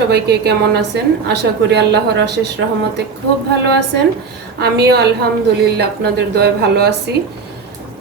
সবাইকে কেমন আছেন? আশা করি আল্লাহর অশেষ রহমতে খুব ভালো আছেন। আমিও আলহামদুলিল্লাহ আপনাদের দয়ায় ভালো আছি।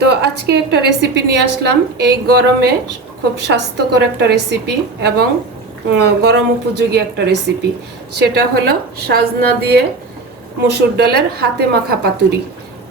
তো আজকে একটা রেসিপি নিয়ে আসলাম। এই গরমে খুব স্বাস্থ্যকর একটা রেসিপি এবং গরম উপযোগী একটা রেসিপি। সেটা হলো সাজনা দিয়ে মসুর ডালের হাতে মাখা পাতুরি।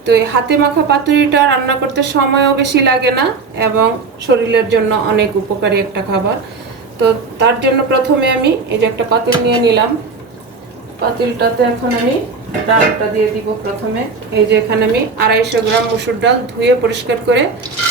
তো এই হাতে মাখা পাতুরিটা রান্না করতে সময়ও বেশি লাগে না এবং শরীরের জন্য অনেক উপকারী একটা খাবার। তো তার জন্য প্রথমে আমি এই যে একটা পাতিল নিয়ে নিলাম। পাতিলটাতে এখন আমি ডালটা দিয়ে দিব। প্রথমে এই যে এখানে আমি 250 গ্রাম মসুর ডাল ধুয়ে পরিষ্কার করে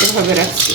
এভাবে রাখছি।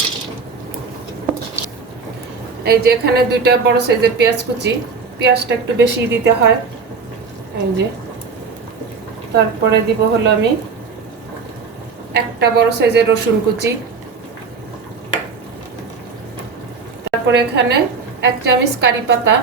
এই যে এখানে 2টা বড় সাইজের পেঁয়াজ কুচি, পেঁয়াজটা একটু বেশি দিতে হয়। এই যে তারপরে দিব হলো আমি একটা বড় সাইজের রসুন কুচি। তারপরে এখানে 1 চামচ কারি পাতা,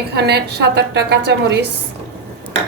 এখানে 7-8টা কাঁচামরিচ,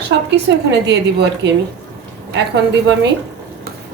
সব কিছু এখানে দিয়ে দিব আর কি। আমি এখন দিব আমি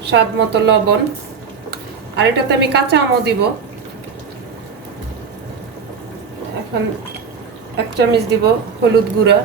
স্বাদ মতো লবণ, আর এটাতে আমি কাঁচা আমও দিব। এখন 1 চামচ দিব হলুদ গুঁড়া।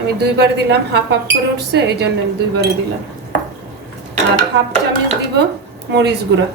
আমি 2বার দিলাম, হাফ করে উঠছে এই জন্য আমি 2বারে দিলাম। আর 1/2 চামচ দিব মরিচ গুঁড়া।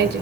এই যে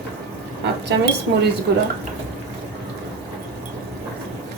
1/2 চামচ মরিচ গুঁড়া,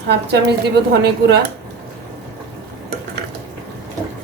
1/2 চামচ দিব ধনে গুঁড়া,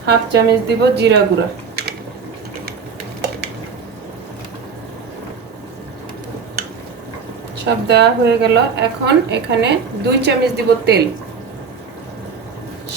1/2 চামচ দিব জিরা গুঁড়া। সব দেওয়া হয়ে গেল। এখন এখানে 2 চামচ দিব তেল।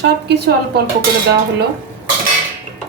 সব কিছু অল্প অল্প করে দেওয়া হলো,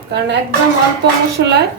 কারণ একদম অল্প মশলায়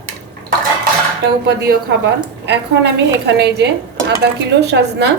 একটা উপাদেয় খাবার। এখন আমি এখানে এই যে আধা কিলো সাজনা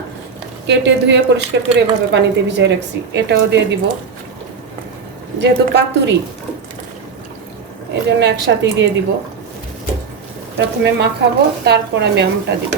কেটে ধুয়ে পরিষ্কার করে এভাবে পানিতে ভিজিয়ে রাখছি, এটাও দিয়ে দিব। যেহেতু পাতুরি এই জন্য একসাথেই দিয়ে দিব। প্রথমে মাখাবো, তারপর আমি আমটা দিব।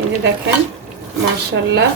এই যে দেখেন, মাশাআল্লাহ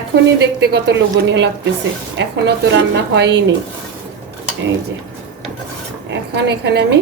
এখনই দেখতে কত লোভনীয় লাগতেছে, এখনো তো রান্না হয়ই নেই। এই যে এখন এখানে আমি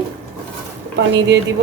পানি দিয়ে দিব।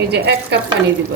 এই যে 1 কাপ পানি দিব।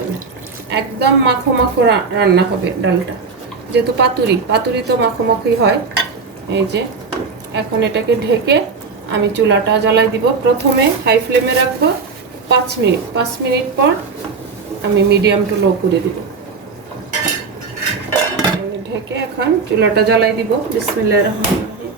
একদম মাখো মাখো রান্না হবে ডালটা, যেহেতু পাতুরি তো মাখো মাখোই হয়। এই যে এখন এটাকে ঢেকে আমি চুলাটা জ্বালাই দিব। প্রথমে হাই ফ্লেমে রাখবো 5 মিনিট। 5 মিনিট পর আমি মিডিয়াম টু লো করে দিব। ঢেকে এখন চুলাটা জ্বালাই দিব। বিসমিল্লাহির রহমানির রহিম।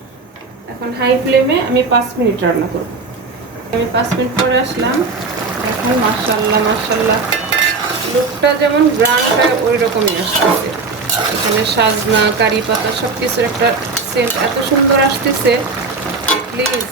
এখন হাই ফ্লেমে আমি 5 মিনিট রান্না করব। আমি 5 মিনিট পরে আসলাম। এখন মাশাআল্লাহ মাশাআল্লাহ লুকটা যেমন গ্রানটা ওই রকমই আসতেছে। এখানে সাজনা কারি পাতা সব কিছুর একটা সেন্ট এত সুন্দর আসতেছে। প্লিজ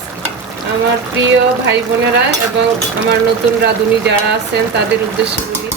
আমার প্রিয় ভাই বোনেরা এবং আমার নতুন রাঁধুনি যারা আছেন তাদের উদ্দেশ্যে বলি,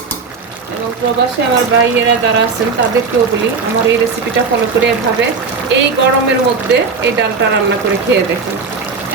এবং প্রবাসে আমার ভাইয়েরা যারা আছেন তাদেরকেও বলি, আমার এই রেসিপিটা ফলো করে এভাবে এই গরমের মধ্যে এই ডালটা রান্না করে খেয়ে দেখুন।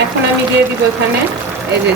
এখন আমি দিয়ে দিব এখানে এই যে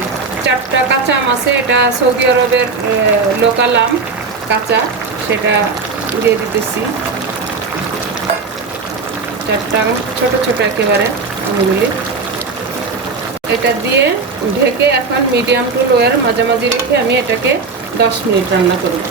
4টা কাঁচা আম আছে, এটা সৌদি আরবের লোকাল আম কাঁচা, সেটা দিয়ে দিতেছি। 4টা ছোট ছোট একেবারে আমগুলি। এটা দিয়ে ঢেকে এখন মিডিয়াম টু লোয়ের মাঝামাঝি রেখে আমি এটাকে 10 মিনিট রান্না করব।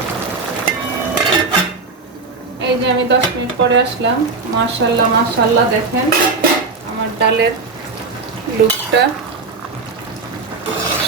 এই যে আমি 10 মিনিট পরে আসলাম। মাশাআল্লাহ মাশাআল্লাহ দেখেন আমার ডালের লুকটা,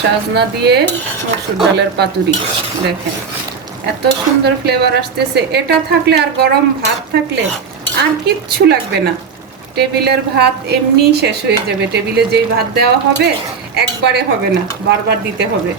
সাজনা দিয়ে মসুর ডালের পাতুরি দেখেন এত সুন্দর ফ্লেভার আসতেছে। এটা থাকলে আর গরম ভাত থাকলে আর কিচ্ছু লাগবে না। টেবিলের ভাত এমনি শেষ হয়ে যাবে। টেবিলে যেই ভাত দেওয়া হবে একবারে হবে না, বারবার দিতে হবে।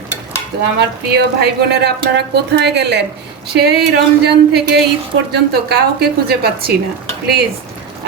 তো আমার প্রিয় ভাই বোনেরা, আপনারা কোথায় গেলেন? সেই রমজান থেকে ঈদ পর্যন্ত কাউকে খুঁজে পাচ্ছি না। প্লিজ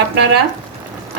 আপনারা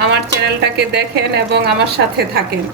আমার চ্যানেলটাকে দেখেন এবং আমার সাথে থাকেন।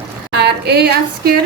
আর এই আজকের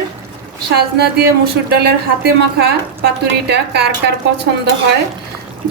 সাজনা দিয়ে মসুর ডালের হাতে মাখা পাতুরিটা কার কার পছন্দ হয়?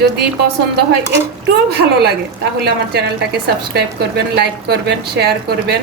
যদি পছন্দ হয়, একটু ভালো লাগে, তাহলে আমার চ্যানেলটাকে সাবস্ক্রাইব করবেন, লাইক করবেন, শেয়ার করবেন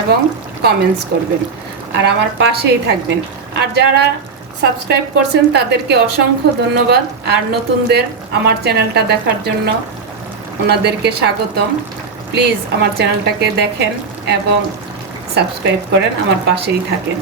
এবং কমেন্টস করবেন, আর আমার পাশেই থাকবেন। আর যারা সাবস্ক্রাইব করছেন তাদেরকে অসংখ্য ধন্যবাদ। আর নতুনদের আমার চ্যানেলটা দেখার জন্য ওনাদেরকে স্বাগতম। প্লিজ আমার চ্যানেলটাকে দেখেন এবং সাবস্ক্রাইব করেন, আমার পাশেই থাকেন।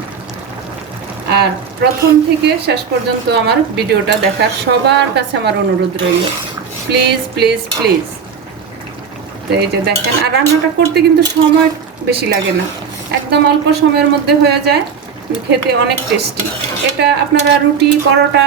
আর প্রথম থেকে শেষ পর্যন্ত আমার ভিডিওটা দেখার সবার কাছে আমার অনুরোধ রইল, প্লিজ প্লিজ প্লিজ। তো এই যে দেখেন, আর রান্নাটা করতে কিন্তু সময় বেশি লাগে না, একদম অল্প সময়ের মধ্যে হয়ে যায়, খেতে অনেক টেস্টি। এটা আপনারা রুটি পরোটা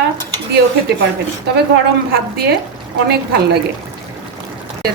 দিয়েও খেতে পারবেন, তবে গরম ভাত দিয়ে অনেক ভাল লাগে।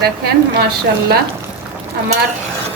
দেখেন মাশাআল্লাহ, আমার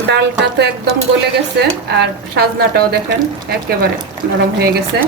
ডালটা তো একদম গলে গেছে, আর সাজনাটাও দেখেন একেবারে নরম হয়ে গেছে,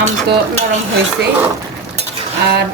আম তো নরম হয়েছে। আর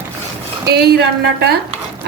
এই রান্নাটা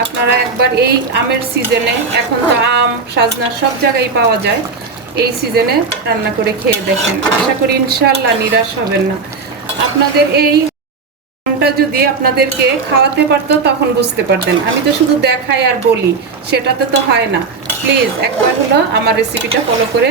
আপনারা একবার এই আমের সিজনে, এখন তো আম সাজনা সব জায়গায় পাওয়া যায়, এই সিজনে রান্না করে খেয়ে দেখেন, আশা করি ইনশাআল্লাহ নিরাশ হবেন না। আপনাদের এই আমটা যদি আপনাদেরকে খাওয়াতে পারতো তখন বুঝতে পারতেন, আমি তো শুধু দেখাই আর বলি, সেটাতে তো হয় না। প্লিজ একবার হলো আমার রেসিপিটা ফলো করে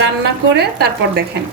রান্না করে তারপর দেখেন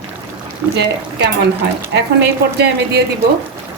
যে কেমন হয়। এখন এই পর্যায়ে আমি দিয়ে দিব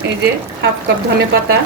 এই যে হাফ কাপ ধনেপাতা।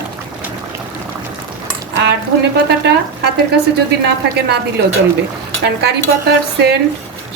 আর ধনেপাতাটা হাতের কাছে যদি না থাকে না দিলেও চলবে, কারণ কারি পাতার সেন্ট,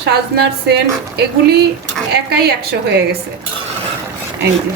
সাজনার সেন্ট এগুলি একাই 100 হয়ে গেছে। এই যে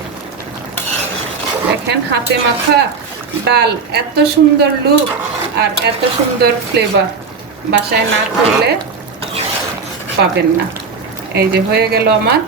দেখেন হাতে মাখা ডাল, এত সুন্দর লুক আর এত সুন্দর ফ্লেভার, বাসায় না করলে পাবেন না। এই যে হয়ে গেল আমার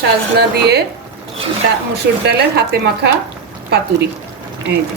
সাজনা দিয়ে মসুর ডালের হাতে মাখা পাতুরি। এই যে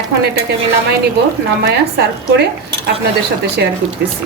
এখন এটাকে আমি নামাই নিব, নামায়া সার্ভ করে আপনাদের সাথে শেয়ার করতেছি।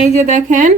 এই যে দেখেন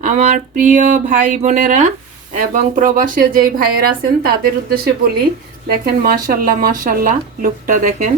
আমার প্রিয় ভাই বোনেরা এবং প্রবাসে যেই ভাইয়েরা আছেন তাদের উদ্দেশ্যে বলি, দেখেন মাশাআল্লাহ মাশাআল্লাহ লুকটা দেখেন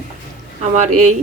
আমার এই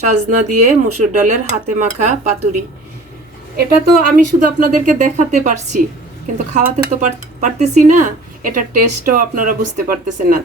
সাজনা দিয়ে মসুর ডালের হাতে মাখা পাতুরি। এটা তো আমি শুধু আপনাদেরকে দেখাতে পারছি, কিন্তু খাওয়াতে তো পারতেছি না, এটা টেস্টও আপনারা বুঝতে পারতেছেন না।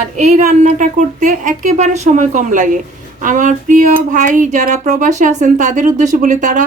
আর এই রান্নাটা করতে একেবারে সময় কম লাগে। আমার প্রিয় ভাই যারা প্রবাসে আছেন তাদের উদ্দেশ্যে বলি, তারা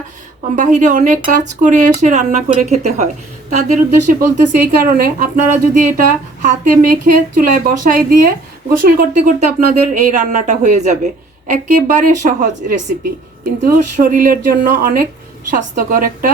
বাহিরে অনেক কাজ করে এসে রান্না করে খেতে হয়, তাদের উদ্দেশ্যে বলতেছি এই কারণে, আপনারা যদি এটা হাতে মেখে চুলায় বসাই দিয়ে গোসল করতে করতে আপনাদের এই রান্নাটা হয়ে যাবে। একেবারে সহজ রেসিপি, কিন্তু শরীরের জন্য অনেক স্বাস্থ্যকর একটা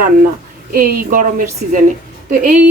রান্না এই গরমের সিজনে। তো এই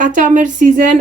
কাঁচা আমের সিজন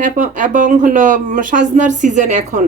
এবং হলো সাজনার সিজন, এখন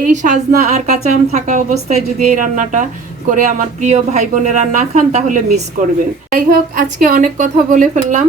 এই সাজনা আর কাঁচা আম থাকা অবস্থায় যদি এই রান্নাটা করে আমার প্রিয় ভাই বোনেরা না খান তাহলে মিস করবেন। যাই হোক, আজকে অনেক কথা বলে ফেললাম।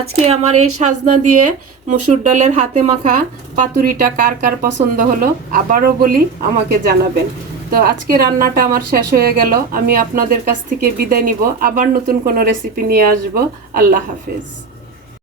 আজকে আমার এই সাজনা দিয়ে মসুর ডালের হাতে মাখা পাতুরিটা কার কার পছন্দ হলো আবারও বলি, আমাকে জানাবেন। তো আজকে রান্নাটা আমার শেষ হয়ে গেল, আমি আপনাদের কাছ থেকে বিদায় নিব, আবার নতুন কোনো রেসিপি নিয়ে আসব। আল্লাহ হাফেজ।